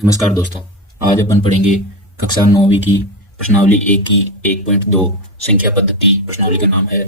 नमस्कार दोस्तों। आज अपन पढ़ेंगे कक्षा 9वीं की प्रश्नावली 1 की 1.2 संख्या पद्धति। प्रश्नावली का नाम है।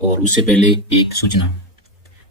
और उससे पहले एक सूचना,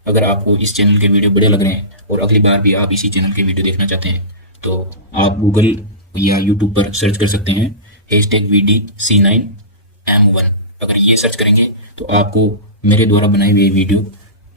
अगर आपको इस चैनल के वीडियो बढ़िया लग रहे हैं और अगली बार भी आप इसी चैनल के वीडियो देखना चाहते हैं तो आप गूगल या यूट्यूब पर सर्च कर सकते हैं #VDC9M1। अगर ये सर्च करेंगे तो आपको मेरे द्वारा बनाए हुए वीडियो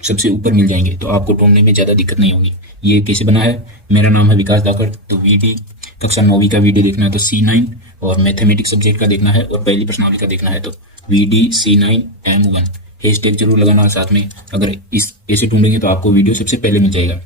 सबसे ऊपर मिल जाएंगे, तो आपको ढूंढने में ज़्यादा दिक्कत नहीं होगी। ये कैसे बना है? मेरा नाम है विकास धाकड़। तो वीडी कक्षा 9वीं का वीडियो देखना है तो C9, और मैथमेटिक्स सब्जेक्ट का देखना है और पहली प्रश्नावली का देखना है तो VDC9M1। हैशटैग जरूर लगाना साथ में। अगर इस ऐसे ढूंढेंगे तो आपको वीडियो सबसे पहले मिल जाएगा।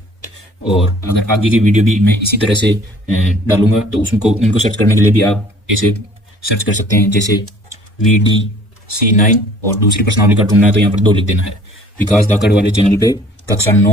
और अगर आगे की वीडियो भी मैं इसी तरह से डालूंगा तो उसको उनको सर्च करने के लिए भी आप ऐसे सर्च कर सकते हैं, जैसे VDC9 और दूसरी प्रश्नावली का ढूंढना है तो यहाँ पर 2 लिख देना है। विकास धाकड़ वाले चैनल पे कक्षा 9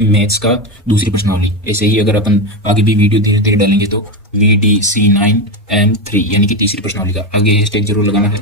मैथ्स का दूसरी प्रश्नावली। ऐसे ही अगर अपन आगे भी वीडियो धीरे धीरे डालेंगे तो VDC9M3 यानी कि तीसरी प्रश्नावली का आगे हैशटैग जरूर लगाना है।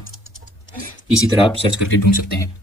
इसी तरह आप सर्च करके ढूंढ सकते हैं।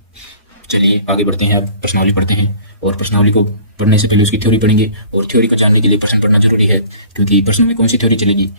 चलिए आगे बढ़ते हैं। अब प्रश्नावली पढ़ते हैं, और प्रश्नावली को पढ़ने से पहले उसकी थ्योरी पढ़ेंगे। और थ्योरी को जानने के लिए प्रश्न पढ़ना जरूरी है, क्योंकि प्रश्न में कौन सी थ्योरी चलेगी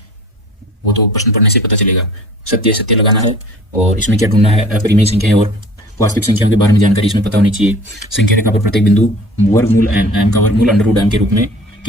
वो तो प्रश्न पढ़ने से पता चलेगा। सत्य सत्य लगाना है, और इसमें क्या ढूंढना है? अपरिमेय संख्याएं और वास्तविक संख्याओं के बारे में जानकारी इसमें पता होनी चाहिए। संख्या रेखा पर प्रत्येक बिंदु वर्गमूल m का वर्गमूल √m के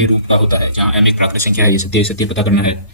रूप का होता है, जहां m एक प्राकृतिक संख्या है। ये सत्य सत्य पता करना है।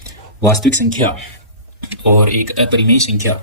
वास्तविक संख्या और एक अपरिमेय संख्या,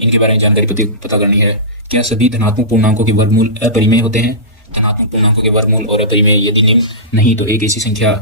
इनके बारे में जानकारी पता करनी है। क्या सभी धनात्मक पूर्णांकों के वर्गमूल अपरिमेय होते हैं? धनात्मक पूर्णांकों के वर्गमूल और अपरिमेय यदि निम्न नहीं तो एक ऐसी संख्या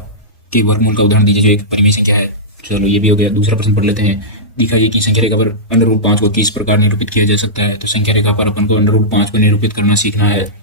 के वर्गमूल का उदाहरण दीजिए जो एक परिमेय संख्या है। चलो ये भी हो गया। दूसरा प्रश्न पढ़ लेते हैं। दिखाइए कि संख्या रेखा पर √5 को किस प्रकार निरूपित किया जा सकता है। तो संख्या रेखा पर अपन को √5 को निरूपित करना सीखना है।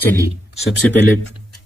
चलिए सबसे पहले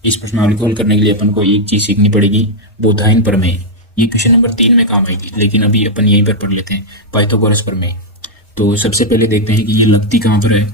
इस प्रश्नावली को हल करने के लिए अपन को एक चीज सीखनी पड़ेगी, बोधायन प्रमेय। ये क्वेश्चन नंबर 3 में काम आएगी, लेकिन अभी अपन यहीं पर पढ़ लेते हैं पाइथागोरस प्रमेय। तो सबसे पहले देखते हैं कि ये लगती कहाँ पर है।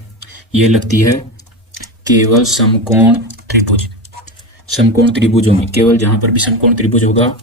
ये लगती है केवल समकोण त्रिभुज। समकोण त्रिभुजों में, केवल जहां पर भी समकोण त्रिभुज होगा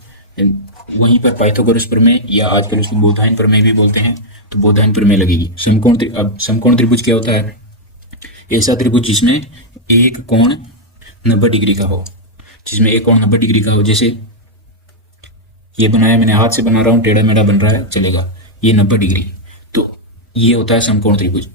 वहीं पर पाइथागोरस प्रमेय, या आजकल उसको बोधायन प्रमेय भी बोलते हैं, तो बोधायन प्रमेय लगेगी। अब समकोण त्रिभुज क्या होता है? ऐसा त्रिभुज जिसमें एक कोण 90 डिग्री का हो। जिसमें एक कोण 90 डिग्री का हो, जैसे ये बनाया मैंने, हाथ से बना रहा हूँ, टेढ़ा मेढ़ा बन रहा है, चलेगा, ये 90 डिग्री। तो ये होता है समकोण त्रिभुज।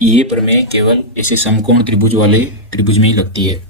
ये प्रमेय केवल ऐसे समकोण त्रिभुज वाले त्रिभुज में ही लगती है।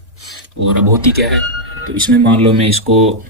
और अब होती क्या है, तो इसमें मान लो मैं इसको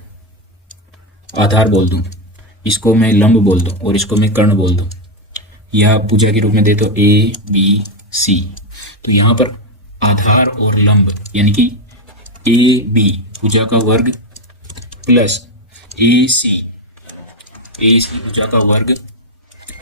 आधार बोल दूं, इसको मैं लंब बोल दूं, और इसको मैं कर्ण बोल दूं, या भुजा के रूप में दे तो ABC। तो यहाँ पर आधार और लंब यानी कि AB भुजा का वर्ग प्लस AC भुजा का वर्ग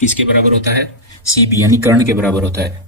किसके बराबर होता है? CB यानी कर्ण के बराबर होता है।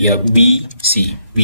या BC, B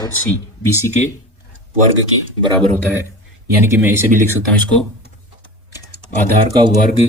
और C BC के वर्ग के बराबर होता है। यानी कि मैं ऐसे भी लिख सकता हूँ इसको, आधार का वर्ग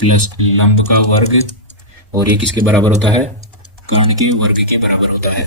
प्लस लंब का वर्ग, और ये किसके बराबर होता है? कर्ण के वर्ग के बराबर होता है।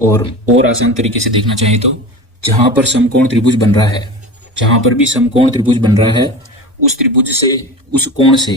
और आसान तरीके से देखना चाहिए तो जहां पर समकोण त्रिभुज बन रहा है, जहां पर भी समकोण त्रिभुज बन रहा है, उस त्रिभुज से, उस कोण से,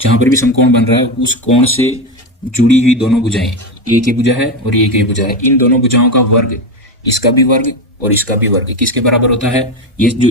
जहां पर भी समकोण बन रहा है उस कोण से जुड़ी हुई दोनों भुजाएं, एक ही भुजा है और एक ही भुजा है, इन दोनों भुजाओं का वर्ग, इसका भी वर्ग और इसका भी वर्ग किसके बराबर होता है? ये जो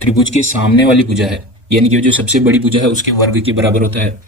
त्रिभुज के सामने वाली भुजा है, यानी कि जो सबसे बड़ी भुजा है उसके वर्ग के बराबर होता है।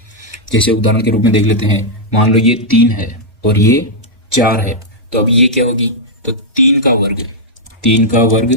जैसे उदाहरण के रूप में देख लेते हैं, मान लो ये 3 है और ये 4 है, तो अब ये क्या होगी? तो 3 का वर्ग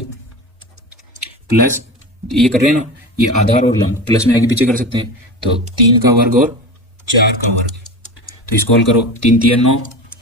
प्लस, ये कर रहे हैं ना, ये आधार और लंब प्लस में आगे पीछे कर सकते हैं, तो 3 का वर्ग और 4 का वर्ग। तो इसको हल करो, 3 3 9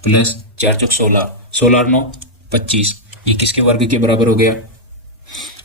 प्लस 4 4 16, 16 9 25, ये किसके वर्ग के बराबर हो गया?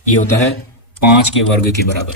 ये होता है 5 के वर्ग के बराबर।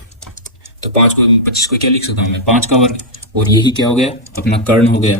तो 5 को 25 को क्या लिख सकता हूँ मैं? 5 का वर्ग, और यही क्या हो गया? अपना कर्ण हो गया।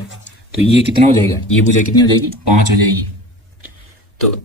तो ये कितना हो जाएगा? ये भुजा कितनी हो जाएगी? 5 हो जाएगी। तो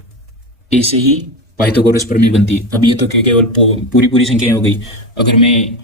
ऐसे ही पाइथागोरस प्रमेय बनती है। अब ये तो केवल पूरी संख्याएं हो गई। अगर मैं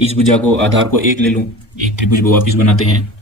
इस भुजा को, आधार को 1 ले लूँ, एक त्रिभुज को वापिस बनाते हैं,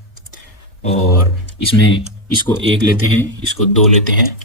और इसमें इसको 1 लेते हैं, इसको 2 लेते हैं,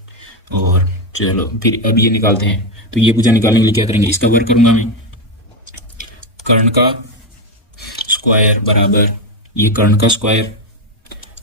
और चलो फिर अब ये निकालते हैं। तो ये भुजा निकालने के लिए क्या करेंगे? इसका वर्ग करूंगा मैं, कर्ण का स्क्वायर बराबर ये कर्ण का स्क्वायर।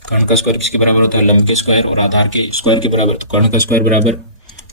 कर्ण का स्क्वायर किसके बराबर होता है? लंब के स्क्वायर, और आधार के स्क्वायर के बराबर। तो कर्ण का स्क्वायर बराबर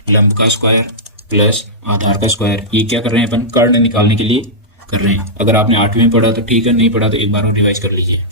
लंब का स्क्वायर प्लस आधार का स्क्वायर। ये क्या कर रहे हैं अपन, कर्ण निकालने के लिए कर रहे हैं। अगर आपने 8वीं में पढ़ा तो ठीक है, नहीं पढ़ा तो एक बार और रिवाइज कर लीजिए।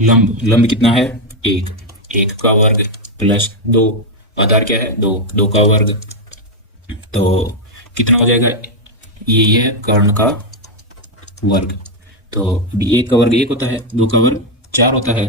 लंब कितना है, 1 का वर्ग प्लस 2, आधार क्या है 2 का वर्ग, तो कितना हो जाएगा, ये है कर्ण का वर्ग। तो 1 का वर्ग 1 होता है, 2 का वर्ग 4 होता है,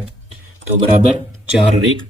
तो बराबर 4 और 1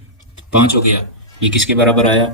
5 हो गया। ये किसके बराबर आया,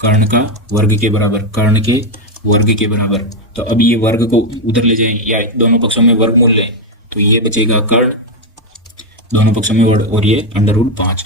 कर्ण का वर्ग के बराबर, कर्ण के वर्ग के बराबर। तो अब ये वर्ग को उधर ले जाएं या दोनों पक्षों में वर्गमूल लें, तो ये बचेगा कर्ण दोनों पक्षों में और ये √5।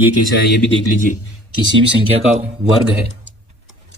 ये कैसा है ये भी देख लीजिए, किसी भी संख्या का वर्ग है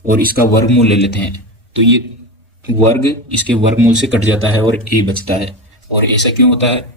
और इसका वर्गमूल ले लेते हैं, तो ये वर्ग इसके वर्गमूल से कट जाता है और a बचता है। और ऐसा क्यों होता है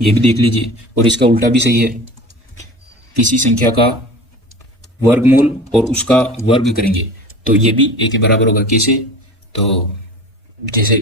ये भी देख लीजिए। और इसका उल्टा भी सही है, किसी संख्या का वर्गमूल और उसका वर्ग करेंगे तो ये भी a के बराबर होगा। कैसे, तो जैसे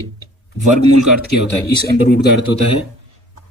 वर्गमूल का अर्थ क्या होता है, इस अंडर का अर्थ होता है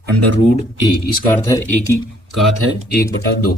√a, इसका अर्थ है a की घात है 1/2।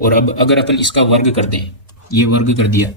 और अब अगर अपन इसका वर्ग कर दें, ये वर्ग कर दिया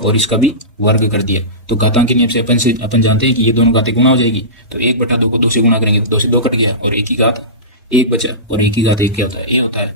और इसका भी वर्ग कर दिया, तो घातांक के नियम से अपन जानते हैं कि ये दोनों घातें गुणा हो जाएगी। तो 1/2 को 2 से गुणा करेंगे तो 2 से 2 कट गया और 1 की घात 1 बचा, और 1 की घात 1 क्या होता है, ये होता है।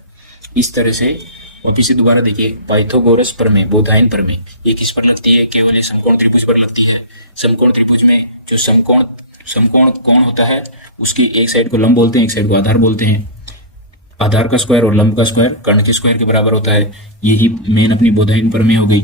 इस तरह से वापिस से दोबारा देखिए, पाइथागोरस प्रमेय, बोधायन प्रमेय, ये किस पर लगती है, केवल समकोण त्रिभुज पर लगती है। समकोण त्रिभुज में जो समकोण कोण होता है उसकी एक साइड को लंब बोलते हैं, एक साइड को आधार बोलते हैं। आधार का स्क्वायर और लंब का स्क्वायर कर्ण के स्क्वायर के बराबर होता है। यही मेन अपनी बोधायन प्रमेय हो गई।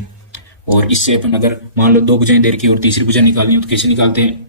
और इससे अपन अगर मान लो 2 भुजाएं दे रखी और तीसरी भुजा निकालनी हो तो कैसे निकालते हैं,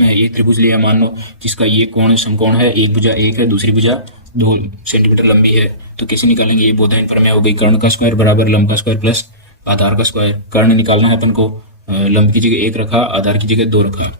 मैं एक त्रिभुज लिया मान लो जिसका ये कोण समकोण है, एक भुजा 1 है, दूसरी भुजा 2 सेंटीमीटर लंबी है, तो कैसे निकालेंगे, ये बोधायन प्रमेय हो गई। कर्ण का स्क्वायर बराबर लंब का स्क्वायर प्लस आधार का स्क्वायर। कर्ण निकालना है अपन को, लंब की जगह 1 रखा, आधार की जगह 2 रखा।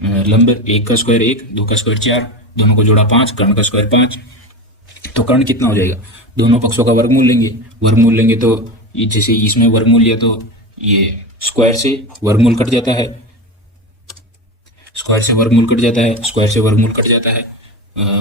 लंब 1 का स्क्वायर 1, 2 का स्क्वायर 4, दोनों को जोड़ा 5, कर्ण का स्क्वायर 5। तो कर्ण कितना हो जाएगा, दोनों पक्षों का वर्गमूल लेंगे तो जैसे इसमें वर्गमूल लिया तो ये स्क्वायर से वर्गमूल कट जाता है, स्क्वायर से वर्गमूल कट जाता है, स्क्वायर से वर्गमूल कट जाता है,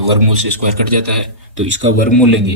वर्गमूल से स्क्वायर कट जाता है, तो इसका वर्गमूल लेंगे।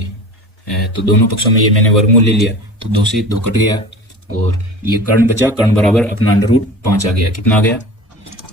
तो दोनों पक्षों में ये मैंने वर्गमूल ले लिया तो 2 से 2 कट गया और ये कर्ण बचा, कर्ण बराबर अपना √5 आ गया। कितना आ गया,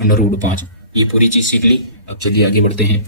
√5। ये पूरी चीज सीख ली। अब चलिए आगे बढ़ते हैं।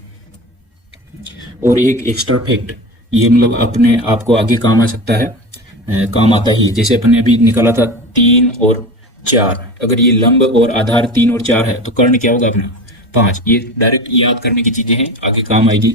और एक एक्स्ट्रा फैक्ट, ये मतलब अपने आप को आगे काम आ सकता है, काम आता ही। जैसे अपन ने अभी निकाला था 3 और 4, अगर ये लंब और आधार 3 और 4 है तो कर्ण क्या होगा अपना 5। ये डायरेक्ट याद करने की चीजें हैं, आगे काम आएगी।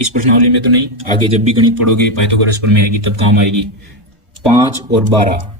इस प्रश्नावली में तो नहीं, आगे जब भी गणित पढ़ोगे पाइथागोरस प्रमेय आएगी तब काम आएगी। 5 और 12,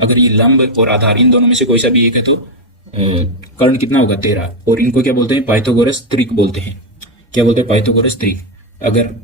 अगर ये लंब और आधार इन दोनों में से कोई सा भी एक है तो कर्ण कितना होगा 13। और इनको क्या बोलते हैं, पाइथागोरस त्रिक बोलते हैं। क्या बोलते हैं, पाइथागोरस त्रिक। अगर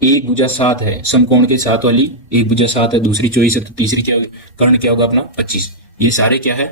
एक भुजा 7 है, समकोण के 7 वाली एक भुजा 7 है, दूसरी 24 है, तो तीसरी क्या होगी, कर्ण क्या होगा अपना 25। ये सारे क्या है,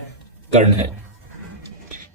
कर्ण है।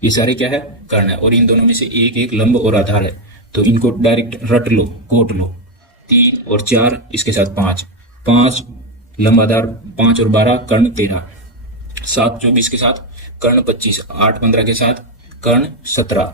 ये सारे क्या है, कर्ण है। और इन दोनों में से एक एक लंब और आधार है, तो इनको डायरेक्ट रट लो, कोट लो। 3 और 4 इसके साथ 5 लंब आधार, 5 और 12 कर्ण 13, 7 24 के साथ कर्ण 25, 8 15 के साथ कर्ण 17,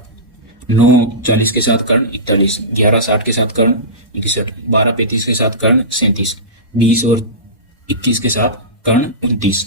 9 40 के साथ कर्ण 41, 11 60 के साथ कर्ण 61, 12 35 के साथ कर्ण 37, 20 और 21 के साथ कर्ण 29।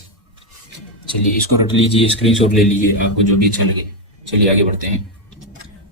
चलिए इसको रट लीजिए, स्क्रीनशॉट ले लीजिए, आपको जो भी अच्छा लगे। चलिए आगे बढ़ते हैं।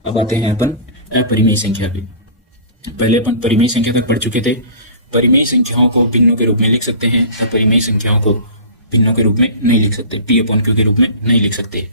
अब आते हैं अपन अपरिमेय संख्या पे। पहले अपन परिमेय संख्या तक पढ़ चुके थे। परिमेय संख्याओं को भिन्नों के रूप में लिख सकते हैं, अपरिमेय संख्याओं को भिन्नों के रूप में नहीं लिख सकते, P/Q के रूप में नहीं लिख सकते।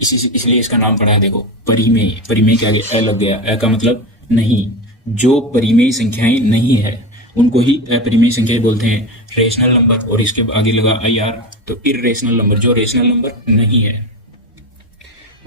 इसलिए इसका नाम पढ़ा, देखो परिमेय। परिमेय के आगे अ लग गया, अ का मतलब नहीं। जो परिमेय संख्याएं नहीं है उनको ही अपरिमेय संख्याएं बोलते हैं। रेशनल नंबर और इसके आगे लगा IR, तो इर्रेशनल नंबर, जो रेशनल नंबर नहीं है।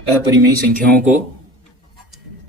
अपरिमेय संख्याओं को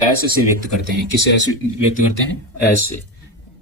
ऐसे से व्यक्त करते हैं। किससे ऐसे व्यक्त करते हैं, ऐसे,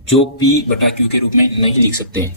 जो P/Q के रूप में नहीं लिख सकते,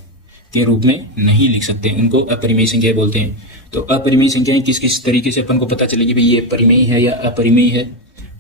के रूप में नहीं लिख सकते, उनको अपरिमेय संख्याएं बोलते हैं। तो अपरिमेय संख्याएं किस किस तरीके से अपन को पता चलेगी भाई ये परिमेय है या अपरिमेय है,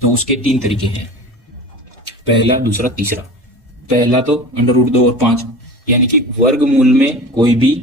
तो उसके 3 तरीके हैं, पहला दूसरा तीसरा। पहला तो √2 और 5, यानी कि वर्गमूल में कोई भी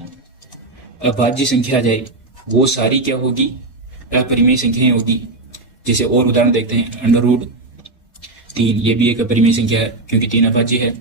अभाज्य संख्या आ जाए वो सारी क्या होगी, अपरिमेय संख्याएं होगी। जैसे और उदाहरण देखते हैं, √3, ये भी एक अपरिमेय संख्या है क्योंकि 3 अभाज्य है।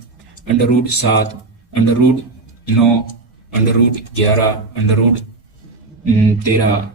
√7, √9, √11, √13,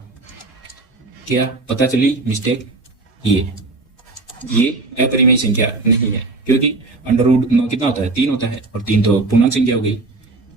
क्या पता चली मिस्टेक, ये अपरिमेय संख्या नहीं है, क्योंकि √9 कितना होता है, 3 होता है, और 3 तो पूर्णांक संख्या हो गई।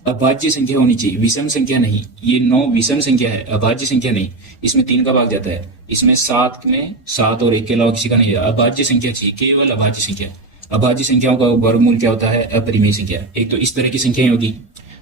अभाज्य संख्या होनी चाहिए, विषम संख्या नहीं। ये 9 विषम संख्या है, अभाज्य संख्या नहीं। इसमें 3 का भाग जाता है, इसमें 7 में 7 और 1 के अलावा किसी का नहीं है। अभाज्य संख्या चाहिए, केवल अभाज्य संख्या। अभाज्य संख्याओं का वर्गमूल क्या होता है, अपरिमेय संख्या। एक तो इस तरह की संख्याएं होगी,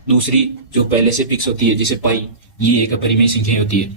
दूसरी जो पहले से फिक्स होती है जैसे पाई, ये एक अपरिमेय संख्या होती है।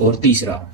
और तीसरा,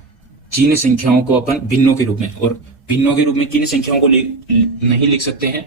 जिन संख्याओं को अपन भिन्नों के रूप में, और भिन्नों के रूप में किन संख्याओं को नहीं लिख सकते हैं,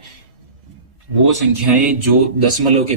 वो संख्याएं जो दशमलव के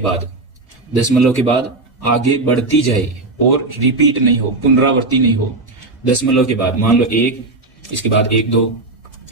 बाद आगे बढ़ती जाए और रिपीट नहीं हो, पुनरावृत्ति नहीं हो। दशमलव के बाद मान लो 1, इसके बाद 1 2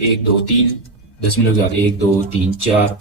1 2 3, दशमलव के बाद 1 2 3 4,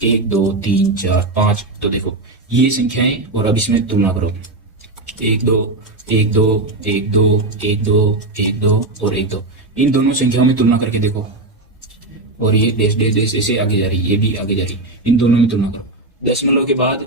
1 2 3 4 5। तो देखो ये संख्याएं, और अब इसमें तुलना करो, 1 2 1 2 1 2 1 2 1 2 और 1 2, इन दोनों संख्याओं में तुलना करके देखो। और ये डैश डैश डैश ऐसे आगे जा रही, ये भी आगे जा रही, इन दोनों में तुलना करो। दशमलव के बाद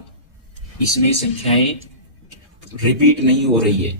इसमें संख्याएं रिपीट नहीं हो रही है,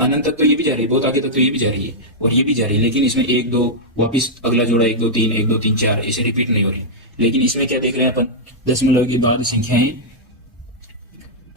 अनंत तक तो ये भी जा रही है, बहुत आगे तक तो ये भी जा रही है और ये भी जा रही है, लेकिन इसमें 1 2 वापिस अगला जोड़ा 1 2 3 1 2 3 4 ऐसे रिपीट नहीं हो रही। लेकिन इसमें क्या देख रहे हैं अपन, दशमलव के बाद संख्याएं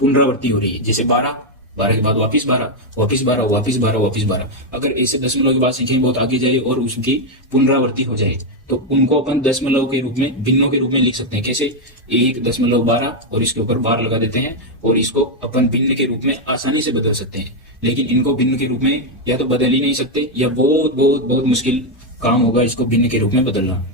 पुनरावृत्ति हो रही है, जैसे 12 के बाद वापिस 12 वापिस 12 वापिस 12 वापिस 12। अगर ऐसे दशमलव के बाद संख्या बहुत आगे जाए और उसकी पुनरावृत्ति हो जाए तो उनको अपन दशमलव के रूप में, भिन्नों के रूप में लिख सकते हैं। कैसे, 1.12 और इसके ऊपर बार लगा देते हैं और इसको अपन भिन्न के रूप में आसानी से बदल सकते हैं। लेकिन इनको भिन्न के रूप में या तो बदल ही नहीं सकते, या बहुत बहुत बहुत मुश्किल काम होगा इसको भिन्न के रूप में बदलना।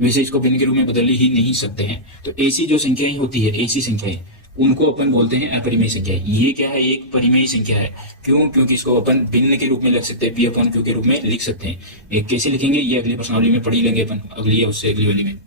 वैसे इसको भिन्न के रूप में बदल ही नहीं सकते हैं। तो ऐसी जो संख्याएं होती है, ऐसी संख्याएं, उनको अपन बोलते हैं अपरिमेय संख्या। ये क्या है, एक परिमेय संख्या है। क्यों, क्योंकि इसको अपन भिन्न के रूप में लिख सकते हैं, P/Q के रूप में लिख सकते हैं। एक कैसे लिखेंगे, ये अगली प्रश्नावली में पढ़ ही लेंगे अपन, अगली या उससे अगली वाली में।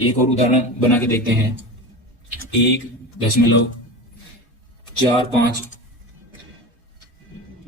एक और उदाहरण बना के देखते हैं, 1.45,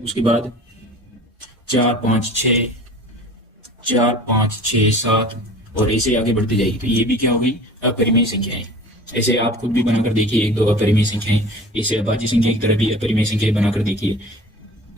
उसके बाद 4 5 6 4 5 6 7 और ऐसे आगे बढ़ती जाएगी। तो ये भी क्या होगी, अपरिमेय संख्याएं। ऐसे आप खुद भी बनाकर देखिए, 1 2 अपरिमेय संख्याएं, ऐसे अभाज्य संख्या की तरह भी अपरिमेय संख्याएं बनाकर देखिए।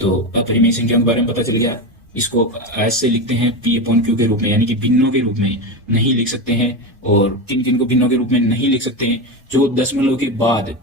तो अपरिमेय संख्याओं के बारे में पता चल गया। इसको ऐसे लिखते हैं P/Q के रूप में, यानी कि भिन्नों के रूप में नहीं लिख सकते हैं। और किन किन को भिन्नों के रूप में नहीं लिख सकते हैं, जो दशमलव के बाद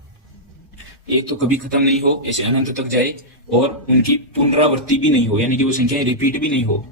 एक तो कभी खत्म नहीं हो, ऐसे अनंत तक जाए, और उनकी पुनरावृत्ति भी नहीं हो, यानी कि वो संख्याएं रिपीट भी नहीं हो,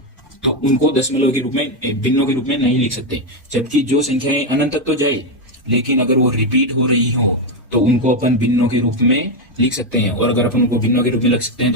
तो उनको दशमलव के रूप में, भिन्नों के रूप में नहीं लिख सकते। जबकि जो संख्याएं अनंत तक तो जाए, लेकिन अगर वो रिपीट हो रही हो तो उनको अपन भिन्नों के रूप में लिख सकते हैं। और अगर अपन उनको भिन्नों के रूप में लिख सकते हैं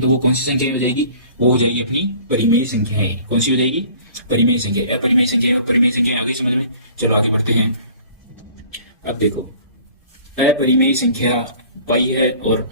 तो वो कौन सी संख्या हो जाएगी, वो हो जाएगी अपनी परिमेय संख्याएं। कौन सी हो जाएगी, परिमेय संख्या। अपरिमेय संख्या, परिमेय संख्या आगे समझ में। चलो आगे बढ़ते हैं। अब देखो, अपरिमेय संख्या पाई है और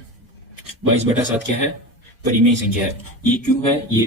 22/7 क्या है, परिमेय संख्या है। ये क्यों है, ये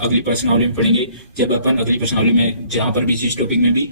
अगली प्रश्नावली में पढ़ेंगे। जब अपन अगली प्रश्नावली में, जहां पर भी इस टॉपिक में भी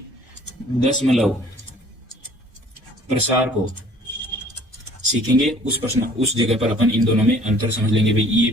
दशमलव प्रसार को सीखेंगे, उस जगह पर अपन इन दोनों में अंतर समझ लेंगे। भाई ये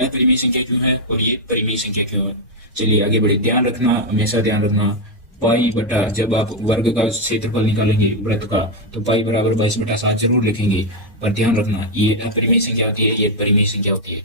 अपरिमेय संख्या क्यों है और ये परिमेय संख्या क्यों है। चलिए आगे बढ़े। ध्यान रखना, हमेशा ध्यान रखना, पाई बटा, जब आप वर्ग का क्षेत्रफल निकालेंगे वृत्त का, तो पाई बराबर 22/7 जरूर लिखेंगे। पर ध्यान रखना, ये अपरिमेय संख्या होती है, ये परिमेय संख्या होती है।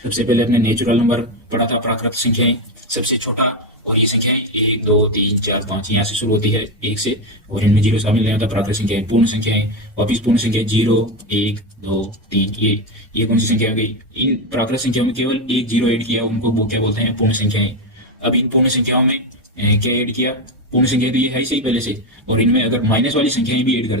सबसे पहले अपने नेचुरल नंबर पढ़ा था, प्राकृत संख्याएं, सबसे छोटा, और ये संख्याएं 1 2 3 4 5 यहाँ से शुरू होती है 1 से, और इनमें 0 शामिल नहीं होता। प्राकृत संख्याएं, पूर्ण संख्याएं, वापिस पूर्ण संख्या 0 1 2 3, ये कौन सी संख्या हो गई। इन प्राकृत संख्याओं में केवल 1 0 ऐड किया, उनको वो क्या बोलते हैं, पूर्ण संख्याएं। अब इन पूर्ण संख्याओं में क्या ऐड किया, पूर्ण संख्या तो ये है ही सही पहले से, और इनमें अगर माइनस वाली संख्याएं भी ऐड कर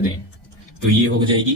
दें तो ये हो जाएगी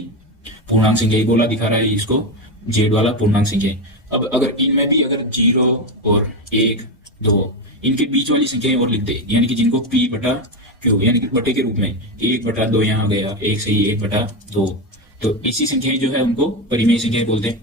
पूर्णांक संख्या। गोला दिखा रहा है इसको, जेड वाला पूर्णांक संख्या। अब अगर इनमें भी अगर 0 और 1 2 इनके बीच वाली संख्याएं और लिख दे, यानी कि जिनको P/Q यानी कि बटे के रूप में 1/2 यहाँ गया, 1 से ही 1/2, तो इसी संख्याएं जो है उनको परिमेय संख्याएं बोलते हैं।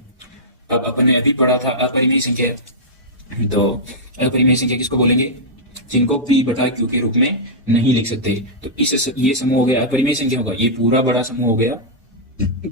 अब अपन ने अभी पढ़ा था अपरिमेय संख्या, तो अपरिमेय संख्या किसको बोलेंगे, जिनको P/Q के रूप में नहीं लिख सकते। तो ये समूह हो गया अपरिमेय संख्या होगा, ये पूरा बड़ा समूह हो गया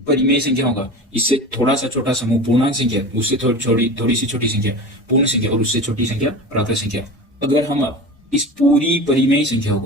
परिमेय संख्या होगा। इससे थोड़ा सा छोटा समूह पूर्णांक संख्या, उससे थोड़ी सी छोटी संख्या पूर्ण संख्या, और उससे छोटी संख्या प्राकृत संख्या। अगर हम इस पूरी परिमेय संख्याओं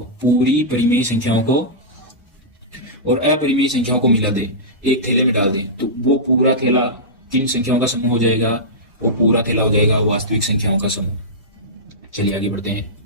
को और अपरिमेय संख्याओं को मिला दे, एक थैले में डाल दें, तो वो पूरा थैला किन संख्याओं का समूह हो जाएगा? वो पूरा थैला हो जाएगा वास्तविक संख्याओं का समूह। चलिए आगे बढ़ते हैं।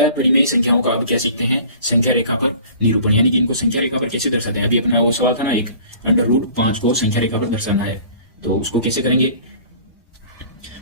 अपरिमेय संख्याओं का अब क्या सीखते हैं? संख्या रेखा पर निरूपण, यानी कि इनको संख्या रेखा पर कैसे दर्शाते हैं। अभी अपना वो सवाल था ना, एक √5 को संख्या रेखा पर दर्शाना है, तो उसको कैसे करेंगे?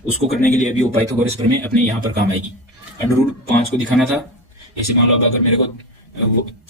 उसको करने के लिए अभी वो पाइथागोरस प्रमेय अपने यहाँ पर काम आएगी। √5 को दिखाना था, ऐसे मान लो अब अगर मेरे को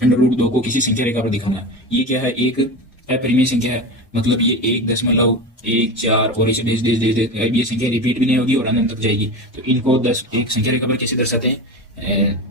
√2 को किसी संख्या रेखा पर दिखाना, ये क्या है? एक अपरिमेय संख्या है, मतलब ये 1.1 4 और इसे डेश डेश डेश डेश, अब ये संख्या रिपीट भी नहीं होगी और अनंत तक जाएगी। तो इनको 10 एक संख्या रेखा पर कैसे दर्शाते हैं?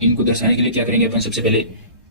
इनको दर्शाने के लिए क्या करेंगे अपन? सबसे पहले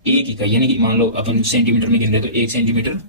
एक इकाई, यानी कि मान लो अपन सेंटीमीटर में गिन रहे, तो 1 सेंटीमीटर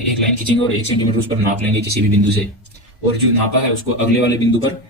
एक लाइन खींचेंगे और 1 सेंटीमीटर उस पर नाप लेंगे किसी भी बिंदु से, और जो नापा है उसको अगले वाले बिंदु पर,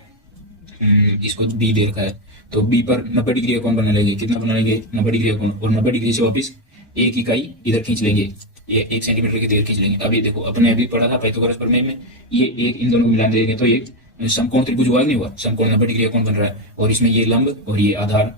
इसको बी दे रखा है, तो बी पर 90 डिग्री कोण बना लेंगे। कितना बना लेंगे? 90 डिग्री कोण, और 90 डिग्री से वापस एक इकाई इधर खींच लेंगे, ये 1 सेंटीमीटर की देर खींच लेंगे। अब ये देखो, अपने अभी पढ़ा था पाइथागोरस प्रमेय में, ये एक इन दोनों को मिला देंगे तो एक समकोण त्रिभुज हुआ नहीं हुआ? समकोण 90 डिग्री कोण बन रहा है, और इसमें ये लंब और ये आधार,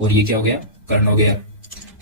और ये क्या हो गया? कर्ण हो गया।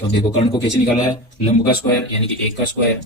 तो देखो कर्ण को कैसे निकाला है? लंब का स्क्वायर यानी कि 1 का स्क्वायर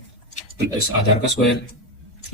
प्लस आधार का स्क्वायर,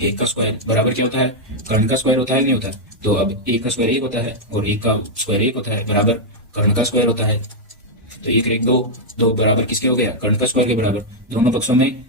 1 का स्क्वायर बराबर क्या होता है? कर्ण का स्क्वायर होता है, नहीं होता? तो अब 1 का स्क्वायर 1 होता है और 1 का स्क्वायर 1 होता है, बराबर कर्ण का स्क्वायर होता है। तो 1 1 2 2 बराबर किसके हो गया? कर्ण का स्क्वायर के बराबर। दोनों पक्षों में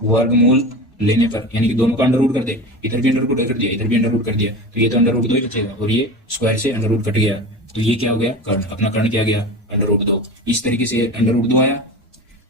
वर्गमूल लेने पर, यानी कि दोनों का अंडर रूट कर दे, इधर भी अंडर रूट कर दिया, इधर भी अंडर रूट कर दिया, तो ये तो अंडर रूट 2 ही बचेगा, और ये स्क्वायर से अंडर रूट कट गया, तो ये क्या हो गया? कर्ण। अपना कर्ण क्या गया? Under root 2। इस तरीके से अंडर रूट 2 आया।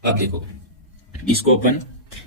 अब देखो, इसको अपन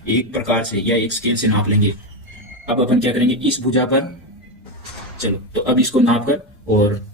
एक प्रकार से या एक स्केल से नाप लेंगे। अब अपन क्या करेंगे? इस भुजा पर, चलो तो अब इसको नाप कर और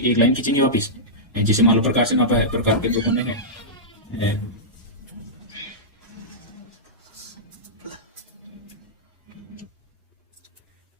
एक लाइन खींचेंगे वापिस, जैसे मान लो प्रकार से नापा है, प्रकार के 2 कोने हैं,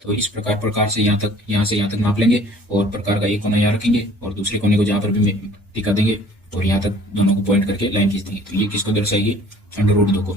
तो इस प्रकार से यहाँ तक, यहाँ से यहाँ तक नाप लेंगे, और प्रकार का एक कोना यहाँ रखेंगे और दूसरे कोने को जहाँ पर भी टिका देंगे, और यहाँ तक दोनों को पॉइंट करके लाइन खींच देंगे। तो ये किसको दर्शाएगी? √2 को।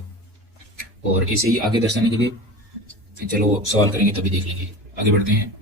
और ऐसे ही आगे दर्शाने के लिए चलो सवाल करेंगे तभी देख लेंगे। आगे बढ़ते हैं।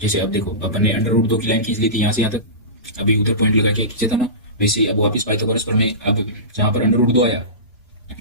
जैसे अब देखो, अपन ने √2 की लाइन खींच ली थी यहाँ से यहाँ तक, अभी उधर पॉइंट लगा के खींचा था ना, वैसे ही अब वापिस पाइथागोरस प्रमेय, अब जहाँ पर √2 आया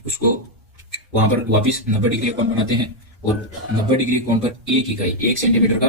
उसको वहां पर वापिस 90 डिग्री कोण बनाते हैं, और 90 डिग्री कोण पर एक इकाई 1 सेंटीमीटर का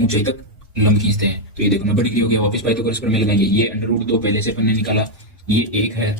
ऊंचाई तक लंब खींचते हैं। तो ये देखो 90 डिग्री हो गया, वापिस पाइथागोरस प्रमेय लगाएंगे। ये √2 पहले से अपन ने निकाला, ये 1 है,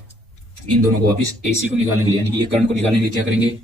इन दोनों को वापिस AC को निकालने के लिए, यानी कि ये कर्ण को निकालने के लिए क्या करेंगे?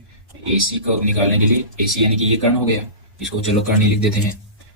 AC को निकालने के लिए, AC यानी कि ये कर्ण हो गया, इसको चलो कर्ण ही लिख देते हैं।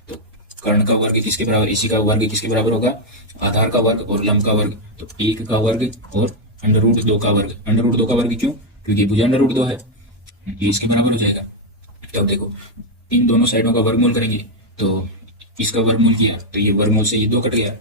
तो कर्ण का वर्ग किसके बराबर? AC का वर्ग किसके बराबर होगा? आधार का वर्ग और लंब का वर्ग, तो 1 का वर्ग और √2 का वर्ग। √2 का वर्ग क्यों? क्योंकि भुजा √2 है, ये इसके बराबर हो जाएगा। अब देखो, इन दोनों साइडों का वर्गमूल करेंगे, तो इसका वर्गमूल किया तो ये वर्गमूल से ये 2 कट गया,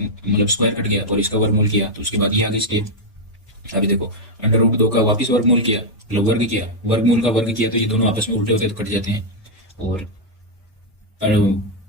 मतलब स्क्वायर कट गया, और इसका वर्गमूल किया तो उसके बाद ये आगे स्टेप। अभी देखो, √2 का वापिस वर्गमूल किया, मतलब वर्ग किया, वर्गमूल का वर्ग किया, तो ये दोनों आपस में उल्टे होते तो कट जाते हैं, और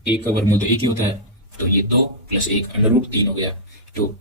1 का वर्गमूल तो 1 ही होता है, तो ये 2 + 1 √3 हो गया। तो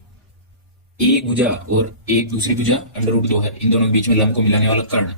एक भुजा और एक दूसरी भुजा √2 है, इन दोनों के बीच में लंब को मिलाने वाला कर्ण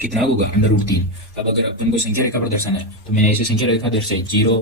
कितना होगा? √3। अब अगर अपन को संख्या रेखा पर दर्शाना है, तो मैंने ऐसे संख्या रेखा दर्शाई 0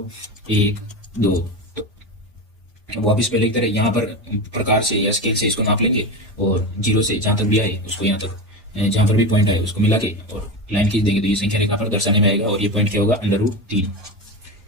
1 2, तो वापिस पहले की तरह यहाँ पर प्रकार से या स्केल से इसको नाप लेंगे, और 0 से जहाँ तक भी आए उसको यहाँ तक, जहाँ पर भी पॉइंट आए उसको मिला के और लाइन खींच देंगे, तो ये संख्या रेखा पर दर्शाने में आएगा, और ये पॉइंट क्या होगा? √3।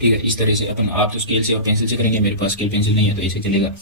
ठीक है, इस तरह से अपन, आप तो स्केल से और पेंसिल से करेंगे, मेरे पास स्केल पेंसिल नहीं है तो ऐसे चलेगा।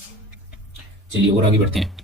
चलिए और आगे बढ़ते हैं।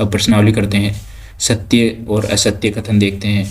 अब प्रश्नावली करते हैं, सत्य और असत्य कथन देखते हैं।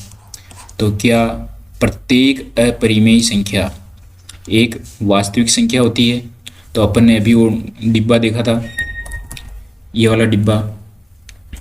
तो क्या प्रत्येक अपरिमेय संख्या एक वास्तविक संख्या होती है? तो अपन ने अभी वो डिब्बा देखा था, ये वाला डिब्बा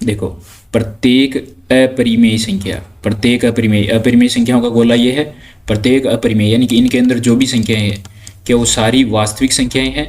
देखो, प्रत्येक अपरिमेय संख्या, प्रत्येक अपरिमेय संख्याओं का गोला ये है। प्रत्येक अपरिमेय यानी कि इनके अंदर जो भी संख्याएं हैं, क्या वो सारी वास्तविक संख्याएं हैं?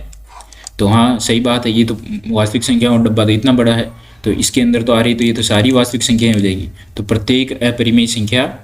तो हाँ, सही बात है, ये तो वास्तविक संख्या और डब्बा तो इतना बड़ा है, तो इसके अंदर तो आ रही, तो ये तो सारी वास्तविक संख्याएं हो जाएगी। तो प्रत्येक अपरिमेय संख्या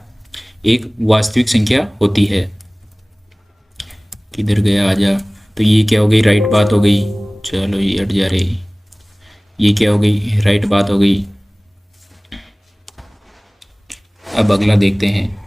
एक वास्तविक संख्या होती है। किधर गया? आजा। तो ये क्या हो गई? राइट बात हो गई। चलो ये हट जा रही, ये क्या हो गई? राइट बात हो गई। अब अगला देखते हैं।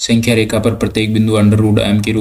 संख्या रेखा पर प्रत्येक बिंदु √m के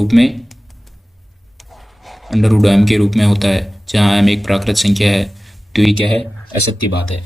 रूप में होता है, जहाँ m एक प्राकृत संख्या है, तो ये क्या है, असत्य बात है।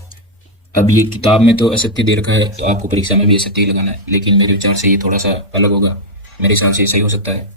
अब ये किताब में तो असत्य दे रखा है, तो आपको परीक्षा में भी असत्य ही लगाना है, लेकिन मेरे विचार से ये थोड़ा सा अलग होगा। मेरे हिसाब से सही हो सकता है।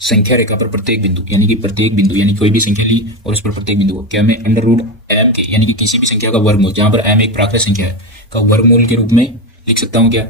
संख्या रेखा पर प्रत्येक बिंदु, यानी कि प्रत्येक बिंदु यानी कोई भी संख्या ली और उस पर प्रत्येक बिंदु को क्या मैं अंडर रूट एम के, यानी कि किसी भी संख्या का वर्गमूल, जहां पर एम एक प्राकृत संख्या है, का वर्गमूल के रूप में लिख सकता हूं क्या?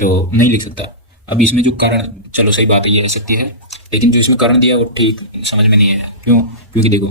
तो नहीं लिख सकता। अब इसमें जो कारण, चलो सही बात है ये असत्य है, लेकिन जो इसमें कारण दिया वो ठीक समझ में नहीं है। क्यों? क्योंकि देखो,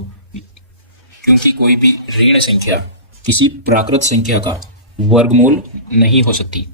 क्योंकि कोई भी ऋण संख्या किसी प्राकृत संख्या का वर्गमूल नहीं हो सकती।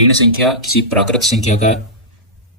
ऋण संख्या किसी प्राकृत संख्या का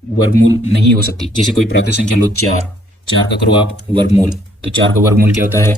वर्गमूल नहीं हो सकती। जैसे कोई प्राकृत संख्या लो 4, 4 का करो आप वर्गमूल, तो 4 का वर्गमूल क्या होता है?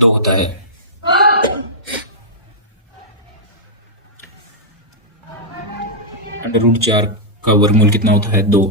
2 होता है। अंडर रूट 4 का वर्गमूल कितना होता है? 2।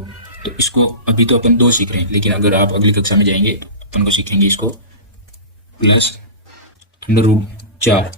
तो इसको अभी तो अपन 2 सीख रहे हैं, लेकिन अगर आप अगली कक्षा में जाएंगे अपन को सीखेंगे इसको plus under root 4।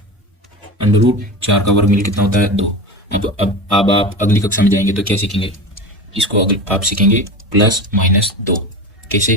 Under root 4 का वर्गमूल कितना होता है? 2। अब आप अगली कक्षा में जाएंगे तो क्या सीखेंगे? इसको आप सीखेंगे प्लस माइनस 2। कैसे?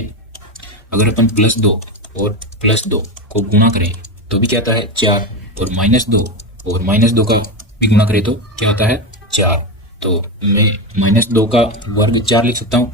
अगर अपन प्लस 2 और प्लस 2 को गुणा करें तो भी क्या आता है? 4। और माइनस 2 और माइनस 2 का भी गुणा करें तो क्या होता है? 4। तो मैं माइनस 2 का वर्ग 4 लिख सकता हूँ।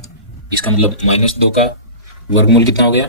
इसका मतलब माइनस 2 का वर्गमूल कितना हो गया?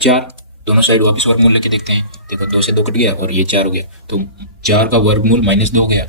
4। दोनों साइड वापस वर्गमूल लेके देखते हैं। देखो 2 से 2 कट गया और ये 4 हो गया, तो 4 का वर्गमूल माइनस 2 हो गया।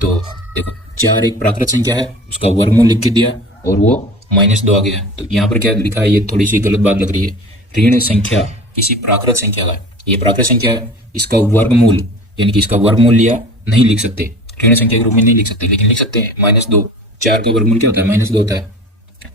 तो देखो 4 एक प्राकृत संख्या है, उसका वर्गमूल लिख के दिया और वो माइनस 2 आ गया। तो यहाँ पर क्या लिखा है? ये थोड़ी सी गलत बात लग रही है। ऋण संख्या किसी प्राकृत संख्या का, ये प्राकृत संख्या है, इसका वर्गमूल यानी कि इसका वर्गमूल लिया नहीं लिख सकते, ऋण संख्या के रूप में नहीं लिख सकते, लेकिन लिख सकते हैं माइनस 2। 4 का वर्गमूल क्या होता है? माइनस 2 होता है।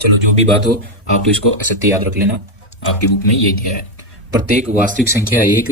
चलो जो भी बात हो, आप तो इसको असत्य याद रख लेना, आपकी बुक में ये दिया है। प्रत्येक वास्तविक संख्या एक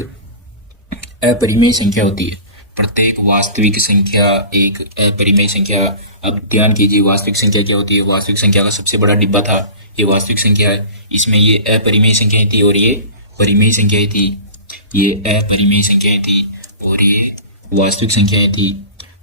अपरिमेय संख्या होती है। प्रत्येक वास्तविक संख्या एक अपरिमेय संख्या। अब ध्यान कीजिए, वास्तविक संख्या क्या होती है? वास्तविक संख्या का सबसे बड़ा डिब्बा था, ये वास्तविक संख्या है। इसमें ये अपरिमेय संख्याएं थी और ये परिमेय संख्याएं थी। ये अपरिमेय संख्याएं थी और ये वास्तविक संख्याएं थी।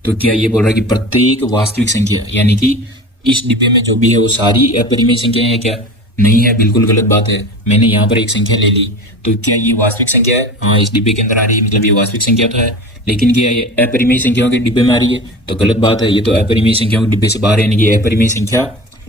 तो क्या ये बोल रहा है कि प्रत्येक वास्तविक संख्या, यानी कि इस डिब्बे में जो भी है वो सारी अपरिमेय संख्याएं हैं क्या? नहीं है, बिल्कुल गलत बात है। मैंने यहाँ पर एक संख्या ले ली, तो क्या ये वास्तविक संख्या है? हाँ, इस डिब्बे के अंदर आ रही है, मतलब ये वास्तविक संख्या तो है। लेकिन क्या ये अपरिमेय संख्याओं के डिब्बे में आ रही है? तो गलत बात है, ये तो अपरिमेय संख्याओं के डिब्बे से बाहर है, यानी कि अपरिमेय संख्या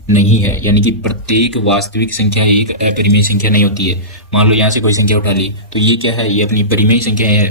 नहीं है। यानी कि प्रत्येक वास्तविक संख्या एक अपरिमेय संख्या नहीं होती है। मान लो यहाँ से कोई संख्या उठा ली, तो ये क्या है? ये अपनी परिमेय संख्या है।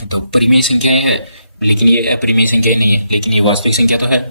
तो परिमेय संख्याएं है, लेकिन ये अपरिमेय संख्याएं नहीं है, लेकिन ये वास्तविक संख्या तो है।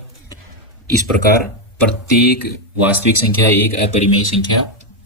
इस प्रकार प्रत्येक वास्तविक संख्या एक अपरिमेय संख्या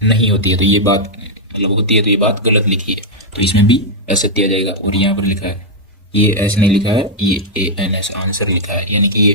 नहीं होती है। तो ये बात मतलब होती है, तो ये बात गलत लिखी है, तो इसमें भी असत्य आ जाएगा। और यहाँ पर लिखा है, ये ऐसे नहीं लिखा है, ये ANS आंसर लिखा है, यानी कि ये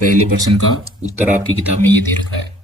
पहले प्रश्न का उत्तर आपकी किताब में ये दे रखा है।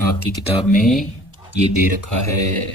आपकी किताब में ये दे रखा है,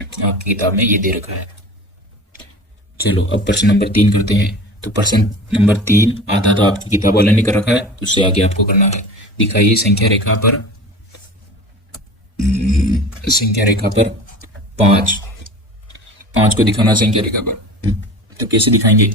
आपकी किताब में ये दे रखा है। चलो अब प्रश्न नंबर 3 करते हैं। तो प्रश्न नंबर 3 आधा तो आपकी किताब वाले ने कर रखा है, उससे आगे आपको करना है। दिखाइए संख्या रेखा पर 5 को दिखाना संख्या रेखा पर। तो कैसे दिखाएंगे?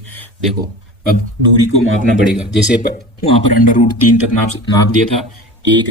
देखो अब दूरी को मापना पड़ेगा। जैसे वहां पर अंडर रूट 3 तक नाप दिया था। एक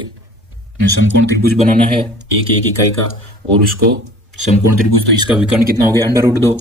समकोण त्रिभुज बनाना है एक इकाई का, और उसको समकोण त्रिभुज, तो इसका विकर्ण कितना हो गया? Under root 2।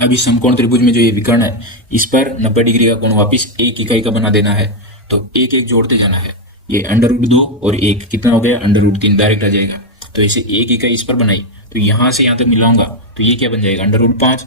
अब इस समकोण त्रिभुज में जो ये विकर्ण है, इस पर 90 डिग्री का कोण वापिस एक इकाई का बना देना है। तो एक एक जोड़ते जाना है। ये अंडर रूट 2 और 1 कितना हो गया? अंडर रूट 3 डायरेक्ट आ जाएगा। तो ऐसे एक इकाई इस पर बनाई, तो यहां से यहां तक मिलाऊंगा, तो ये क्या बन जाएगा? Under root 5।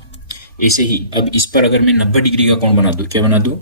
ऐसे ही अब इस पर अगर मैं 90 डिग्री का कोण बना दूं, क्या बना दूं?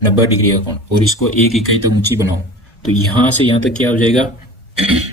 90 डिग्री का कोण, और इसको एक इकाई तक ऊंची बनाऊं, तो यहां से यहां तक क्या हो जाएगा?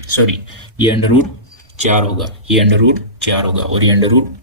सॉरी, ये अंडर रूट 4 होगा, ये अंडर रूट 4 होगा, और ये अंडर रूट,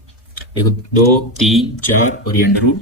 देखो 2 3 4 और ये अंडर रूट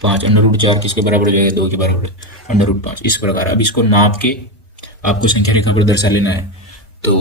5। अंडर रूट 4 किसके बराबर हो जाएगा? 2 के बराबर, अंडर रूट 5। इस प्रकार अब इसको नाप के आपको संख्या रेखा पर दर्शा लेना है। तो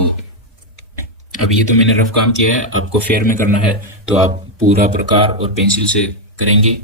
अब ये तो मैंने रफ काम किया है, आपको फेयर में करना है, तो आप पूरा प्रकार और पेंसिल से करेंगे।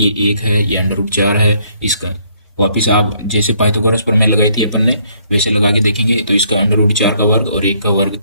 ये 1 है, ये अंडर रूट 4 है, इसका वापिस आप जैसे पाइथागोरस प्रमेय लगाई थी अपन ने, वैसे लगा के देखेंगे। तो इसका अंडर रूट 4 का वर्ग और 1 का वर्ग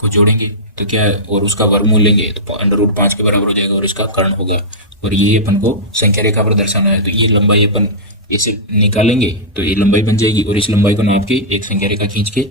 को जोड़ेंगे तो क्या है, और उसका वर्गमूल लेंगे तो अंडर रूट 5 के बराबर हो जाएगा, और इसका कर्ण होगा। और ये अपन को संख्या रेखा पर दर्शाना है। तो ये लंबाई अपन इसे निकालेंगे तो ये लंबाई बन जाएगी, और इस लंबाई को नाप के एक संख्या रेखा खींच के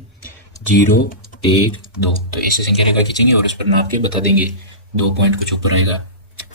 0 1 2, तो ऐसे संख्या रेखा खींचेंगे और उस पर नाप के बता देंगे 2 पॉइंट कुछ ऊपर आएगा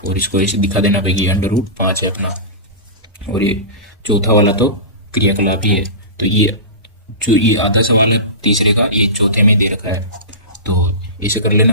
और इसको ऐसे दिखा देना भाई √5 है अपना। और ये चौथा वाला तो क्रियाकलाप ही है, तो ये जो ये आधा सवाल है तीसरे का ये चौथे में दे रखा है, तो ऐसे कर लेना।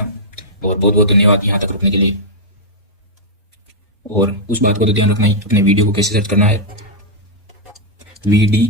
और बहुत बहुत धन्यवाद यहाँ तक रुकने के लिए। और उस बात को तो ध्यान रखना ही, अपने वीडियो को कैसे सर्च करना है, VD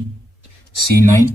C9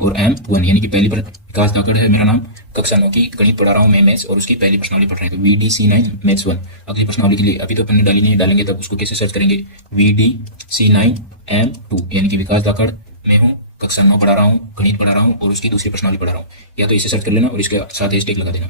और M1, यानी कि पहली पर विकास धाकड़ है मेरा नाम, कक्षा 9 की गणित पढ़ा रहा हूँ मैं मैथ्स, और उसकी पहली प्रश्नावली पढ़ रहे थे VD C9 मैथ्स 1। अगली प्रश्नावली के लिए अभी तो अपने डाली नहीं डालेंगे, तब उसको कैसे सर्च करेंगे, VD C9 M2, यानी कि विकास धाकड़ मैं हूँ, कक्षा 9 पढ़ा रहा हूँ, गणित पढ़ा रहा हूँ और उसकी दूसरी प्रश्नावली पढ़ा रहा हूँ। या तो इसे सर्च कर लेना और इसके साथ हैशटैग लगा देना,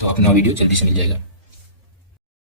तो अपना वीडियो जल्दी से मिल जाएगा।